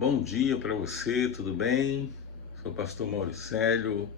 Bom dia para você, tudo bem? Sou o pastor Mauricélio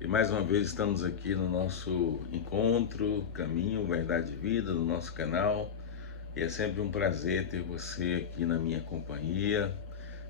e mais uma vez estamos aqui no nosso encontro Caminho, Verdade e Vida, no nosso canal. E é sempre um prazer ter você aqui na minha companhia,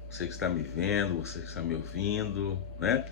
você que está me vendo, você que está me ouvindo, né?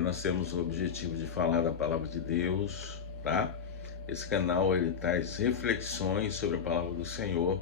Nós temos o objetivo de falar da Palavra de Deus, tá? Esse canal ele traz reflexões sobre a Palavra do Senhor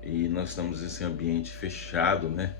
e nós estamos nesse ambiente fechado, né?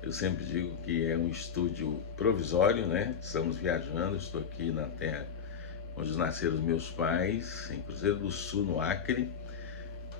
Eu sempre digo que é um estúdio provisório, né? Estamos viajando, estou aqui na terra onde nasceram os meus pais, em Cruzeiro do Sul, no Acre,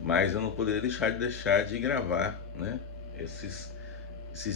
mas eu não poderia deixar de gravar, né? Esses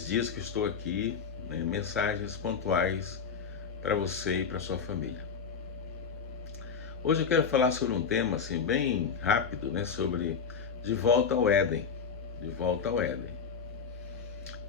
dias que estou aqui, né? Mensagens pontuais para você e para sua família. Hoje eu quero falar sobre um tema assim bem rápido, né? Sobre de volta ao Éden, de volta ao Éden.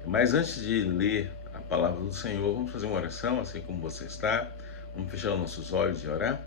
Mas antes de ler a palavra do Senhor, vamos fazer uma oração, assim como você está. Vamos fechar os nossos olhos e orar.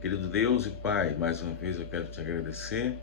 Querido Deus e Pai, mais uma vez eu quero te agradecer,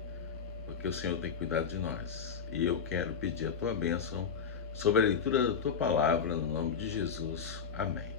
porque o Senhor tem cuidado de nós. E eu quero pedir a tua bênção sobre a leitura da tua palavra, no nome de Jesus. Amém.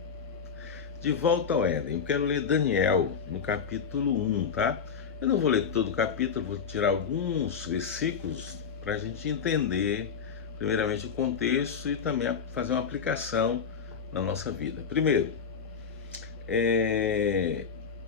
De volta ao Éden, eu quero ler Daniel, no capítulo 1, tá? Eu não vou ler todo o capítulo, vou tirar alguns versículos para a gente entender primeiramente o contexto e também fazer uma aplicação na nossa vida. Primeiro,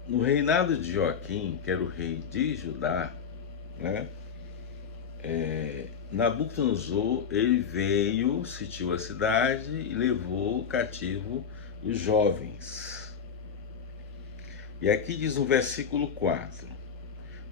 no reinado de Joaquim, que era o rei de Judá, né? Nabucodonosor, ele veio, sitiou a cidade e levou cativo os jovens. E aqui diz no versículo 4: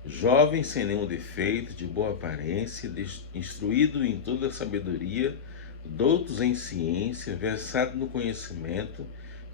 jovem sem nenhum defeito, de boa aparência, instruído em toda a sabedoria, doutos em ciência, versado no conhecimento,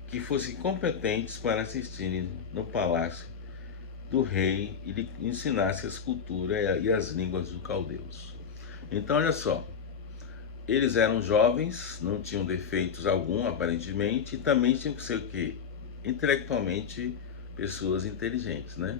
que fossem competentes para assistirem no palácio do rei e lhe ensinasse a escultura e as línguas dos caldeus. Então, olha só, eles eram jovens, não tinham defeitos algum, aparentemente, e também tinham que ser o quê? Intelectualmente, pessoas inteligentes, né?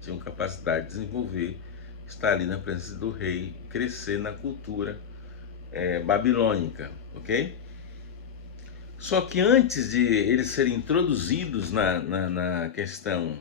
Tinham capacidade de desenvolver, estar ali na presença do rei, crescer na cultura babilônica, ok? Só que antes de eles serem introduzidos na questão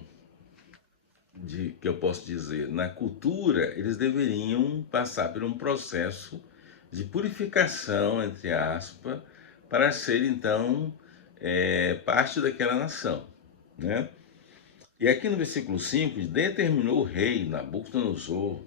que eu posso dizer, na cultura, eles deveriam passar por um processo de purificação, entre aspas, para ser então parte daquela nação, né? E aqui no versículo 5, determinou o rei Nabucodonosor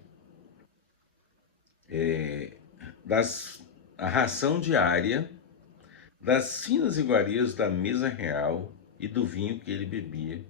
a ração diária das finas iguarias da mesa real e do vinho que ele bebia,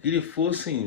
que lhe fossem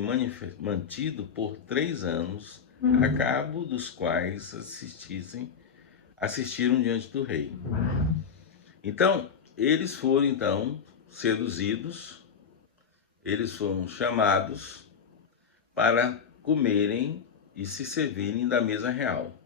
mantido por 3 anos, a cabo dos quais assistiram diante do rei. Então, eles foram então seduzidos, eles foram chamados para comerem e se servirem da mesa real,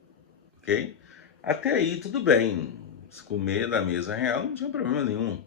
ok? Até aí tudo bem, comer da mesa real não tinha problema nenhum.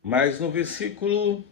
Mas no versículo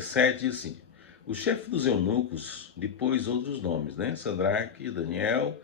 7 diz assim: o chefe dos eunucos lhe pôs outros nomes, né? Sadraque, Daniel,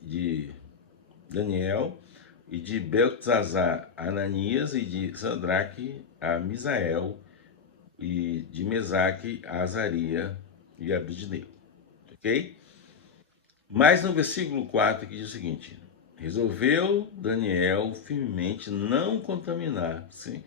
de Daniel, e de Beltesazar, Ananias, e de Sadraque a Misael, e de Mesaque a Azaria e Abidnego, ok? Mas no versículo 4 que diz o seguinte: resolveu Daniel firmemente não contaminar-se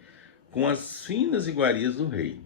com as finas iguarias do rei,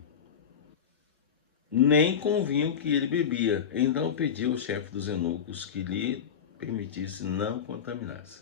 nem com o vinho que ele bebia. Então pediu ao chefe dos eunucos que lhe permitisse não contaminar-se.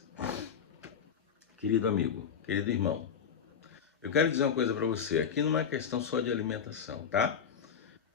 Querido amigo, querido irmão, eu quero dizer uma coisa para você. Aqui não é questão só de alimentação, tá?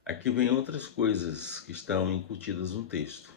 Aqui vem outras coisas que estão incutidas no texto,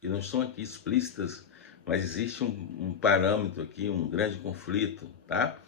que não estão aqui explícitas, mas existe um parâmetro aqui, um grande conflito, tá?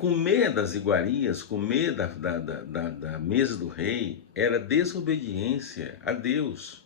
Comer das iguarias, comer da mesa do rei, era desobediência a Deus,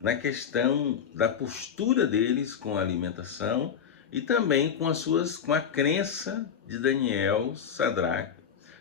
na questão da postura deles com a alimentação e também com a crença de Daniel, Sadraque,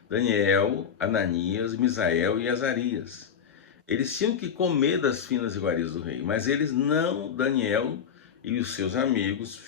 Daniel, Ananias, Misael e Azarias. Eles tinham que comer das finas iguarias do rei, mas eles não, Daniel e os seus amigos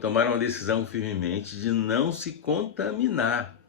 tomaram uma decisão firmemente de não se contaminar.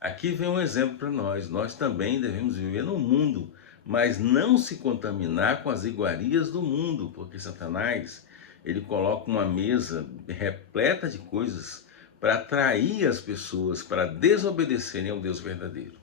Aqui vem um exemplo para nós. Nós também devemos viver no mundo, mas não se contaminar com as iguarias do mundo, porque Satanás, ele coloca uma mesa repleta de coisas para atrair as pessoas para desobedecerem ao Deus verdadeiro.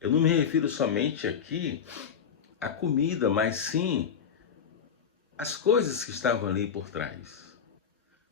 Eu não me refiro somente aqui à comida, mas sim às coisas que estavam ali por trás.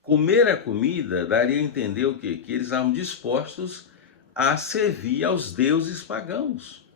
Comer a comida daria a entender o quê? Que eles estavam dispostos a servir aos deuses pagãos,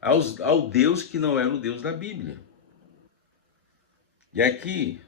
ao Deus que não era o Deus da Bíblia. E aqui,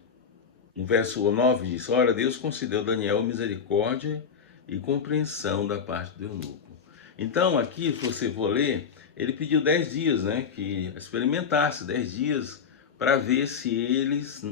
no verso 9 diz: ora, Deus concedeu a Daniel misericórdia e compreensão da parte do eunuco. Então, aqui, se você for ler, ele pediu 10 dias, né, que experimentasse 10 dias para ver se eles,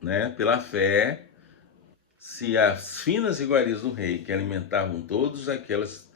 né, pela fé, se as finas iguarias do rei, que alimentavam todos aqueles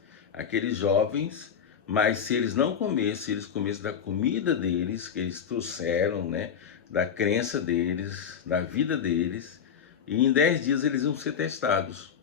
jovens, mas se eles não comessem, eles comessem da comida deles, que eles trouxeram, né, da crença deles, da vida deles, e em 10 dias eles iam ser testados.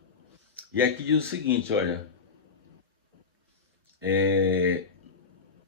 E aqui diz o seguinte, olha,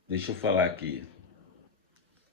deixa eu falar aqui,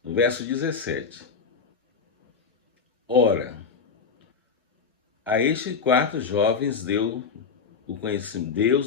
no verso 17. Ora, a estes 4 jovens Deus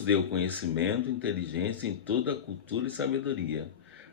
deu conhecimento, inteligência em toda a cultura e sabedoria,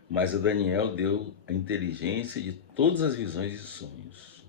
mas a Daniel deu a inteligência de todas as visões e sonhos.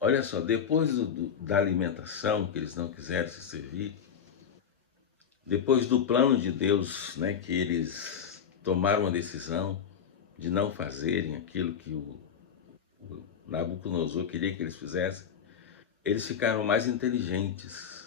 Olha só, depois da alimentação que eles não quiseram se servir, depois do plano de Deus, né, que eles tomaram a decisão de não fazerem aquilo que o Nabucodonosor queria que eles fizessem, eles ficaram mais inteligentes,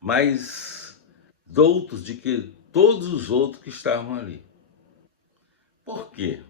mais doutos de que todos os outros que estavam ali. Por quê?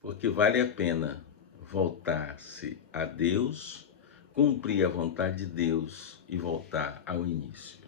Porque vale a pena voltar-se a Deus, cumprir a vontade de Deus e voltar ao início.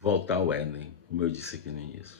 Voltar ao Éden, como eu disse aqui no início.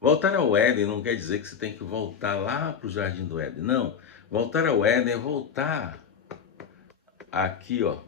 Voltar ao Éden não quer dizer que você tem que voltar lá para o Jardim do Éden. Não, voltar ao Éden é voltar aqui, ó,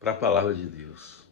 para a palavra de Deus.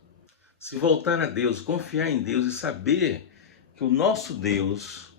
Se voltar a Deus, confiar em Deus e saber que o nosso Deus,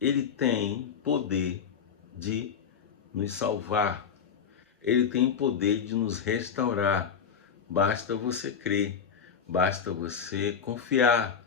ele tem poder de nos salvar. Ele tem poder de nos restaurar. Basta você crer, basta você confiar.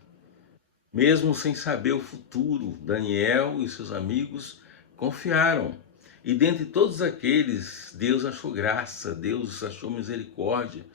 Mesmo sem saber o futuro, Daniel e seus amigos confiaram. E dentre todos aqueles, Deus achou graça, Deus achou misericórdia.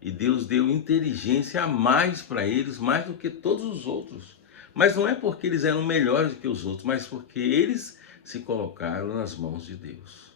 E Deus deu inteligência a mais para eles, mais do que todos os outros. Mas não é porque eles eram melhores do que os outros, mas porque eles se colocaram nas mãos de Deus.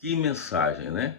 Que mensagem, né?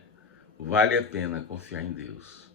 Vale a pena confiar em Deus.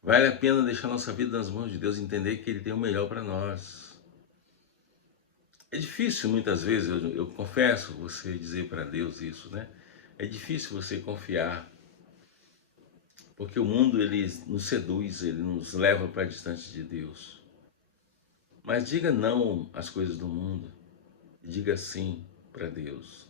Vale a pena deixar nossa vida nas mãos de Deus e entender que Ele tem o melhor para nós. É difícil muitas vezes, eu confesso, você dizer para Deus isso, né? É difícil você confiar, porque o mundo ele nos seduz, ele nos leva para distante de Deus. Mas diga não às coisas do mundo e diga sim para Deus.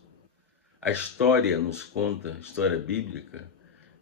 A história nos conta, a história bíblica,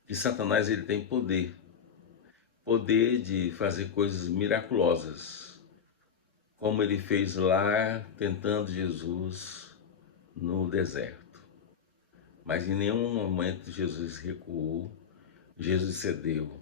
que Satanás ele tem poder de fazer coisas miraculosas, como ele fez lá tentando Jesus no deserto. Mas em nenhum momento Jesus recuou, Jesus cedeu.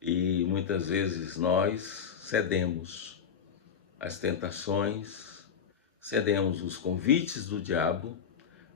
E muitas vezes nós cedemos às tentações, cedemos os convites do diabo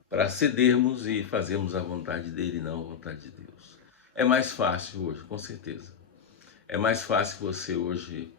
para cedermos e fazermos a vontade dele, não a vontade de Deus. É mais fácil hoje, com certeza. É mais fácil você hoje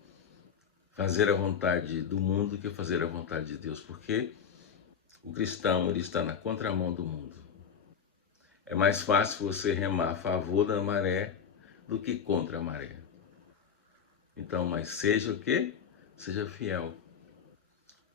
fazer a vontade do mundo do que fazer a vontade de Deus, porque o cristão ele está na contramão do mundo. É mais fácil você remar a favor da maré do que contra a maré. Então, mas seja o quê? Seja fiel.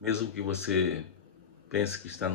Mesmo que você pense que está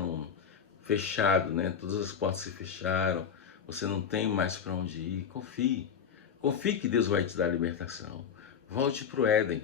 fechado, né? Todas as portas se fecharam, você não tem mais para onde ir, confie. Confie que Deus vai te dar libertação. Volte para o Éden,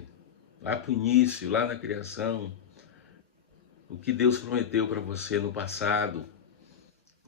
lá para o início, lá na criação. O que Deus prometeu para você no passado.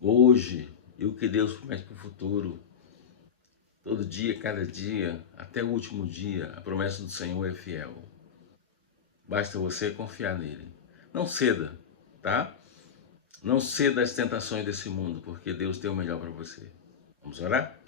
hoje e o que Deus promete para o futuro. Todo dia, cada dia, até o último dia, a promessa do Senhor é fiel. Basta você confiar nele. Não ceda, tá? Não ceda às tentações desse mundo, porque Deus tem o melhor para você. Vamos orar?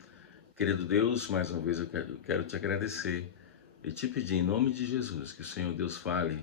Querido Deus, mais uma vez eu quero te agradecer e te pedir em nome de Jesus que o Senhor Deus fale,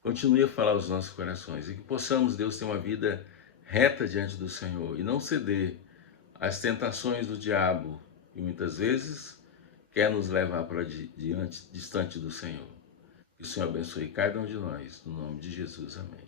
continue a falar aos nossos corações e que possamos, Deus, ter uma vida reta diante do Senhor e não ceder às tentações do diabo e muitas vezes quer nos levar para diante, distante do Senhor. Que o Senhor abençoe cada um de nós, no nome de Jesus, amém.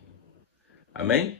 Amém?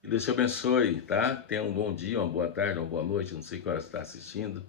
Que Deus te abençoe, tá? Tenha um bom dia, uma boa tarde, uma boa noite, não sei que hora você está assistindo,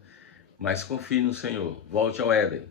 mas confie no Senhor, volte ao Éden.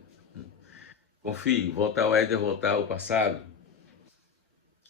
Confie, voltar ao Éden, voltar ao passado.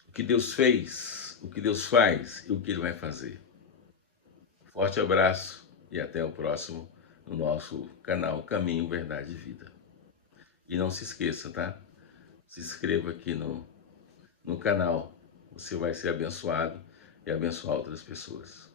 O que Deus fez, o que Deus faz e o que Ele vai fazer. Forte abraço e até o próximo no nosso canal Caminho, Verdade e Vida. E não se esqueça, tá? Se inscreva aqui no canal. Você vai ser abençoado e abençoar outras pessoas.